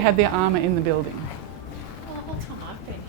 actually had their armour in the building. Well, the whole time I've been here,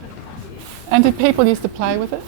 25 years. And did people used to play with it?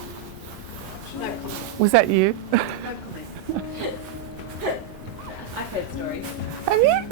No comment. Was that you? No comment. I've heard stories. Have you?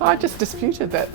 Oh, I just disputed that.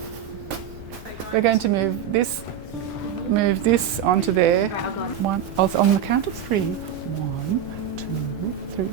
We're going to move this onto there. Right, I'll go on. One, on the count of 3. 1, 2, 3.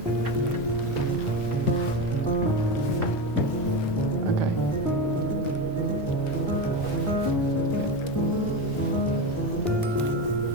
Okay.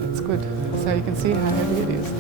That's good. So you can see how heavy it is.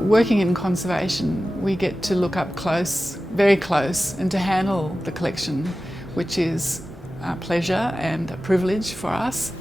Working in conservation, we get to look up close, very close, and to handle the collection, which is a pleasure and a privilege for us.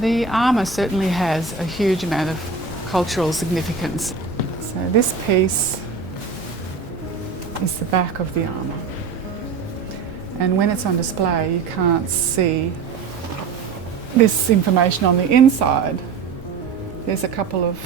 The armour certainly has a huge amount of cultural significance. So this piece is the back of the armour. And when it's on display, you can't see this information on the inside. There's a couple of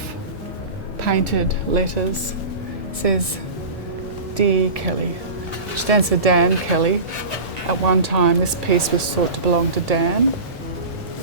painted letters. It says D. Kelly, which stands for Dan Kelly. At one time, this piece was thought to belong to Dan.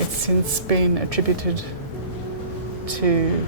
It's since been attributed to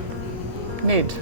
Ned.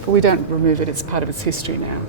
But we don't remove it, it's part of its history now.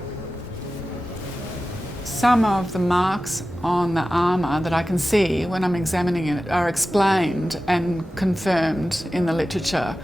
Some of the marks on the armour that I can see when I'm examining it are explained and confirmed in the literature.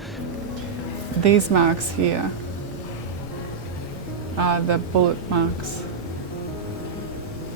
These marks here are the bullet marks.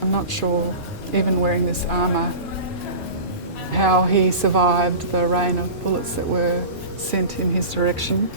I'm not sure, even wearing this armour, how he survived the rain of bullets that were sent in his direction.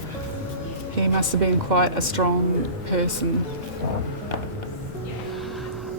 He must have been quite a strong person.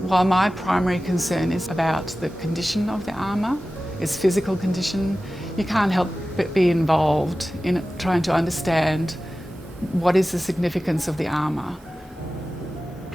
While my primary concern is about the condition of the armour, its physical condition, you can't help but be involved in trying to understand what is the significance of the armour.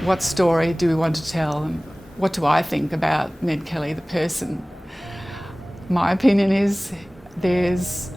What story do we want to tell, and what do I think about Ned Kelly, the person? My opinion is there's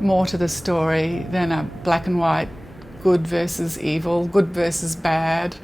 more to the story than a black and white good versus evil, good versus bad.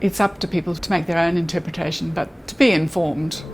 It's up to people to make their own interpretation, but to be informed.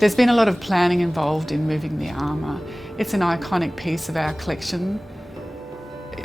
There's been a lot of planning involved in moving the armour. It's an iconic piece of our collection.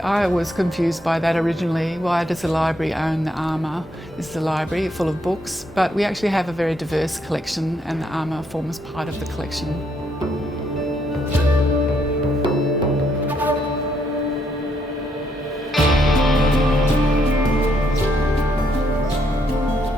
I was confused by that originally. Why does the library own the armour? This is a library full of books, but we actually have a very diverse collection and the armour forms part of the collection.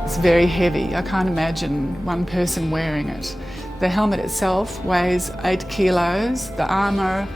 It's very heavy. I can't imagine one person wearing it. The helmet itself weighs 8 kilos. The armour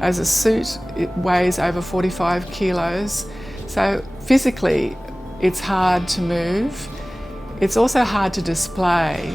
as a suit, it weighs over 45 kilos. So physically, it's hard to move. It's also hard to display.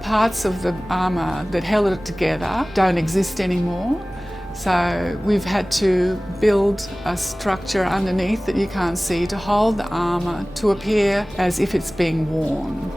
Parts of the armour that held it together don't exist anymore. So we've had to build a structure underneath that you can't see to hold the armour to appear as if it's being worn.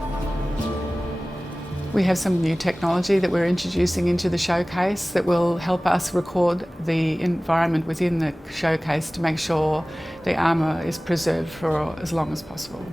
We have some new technology that we're introducing into the showcase that will help us record the environment within the showcase to make sure the armour is preserved for as long as possible.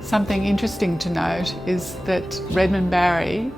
Something interesting to note is that Redmond Barry,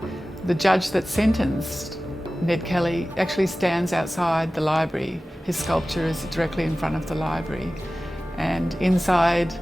the judge that sentenced Ned Kelly, actually stands outside the library. His sculpture is directly in front of the library. And inside,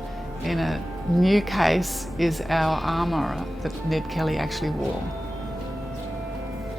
in a new case, is our armour that Ned Kelly actually wore.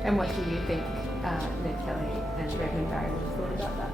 And what do you think Ned Kelly and Redmond Barry would have thought about that?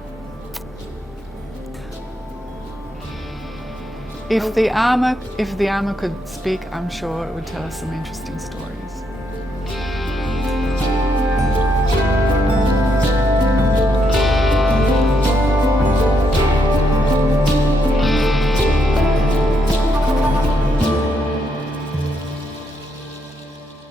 If the armour could speak, I'm sure it would tell us some interesting stories.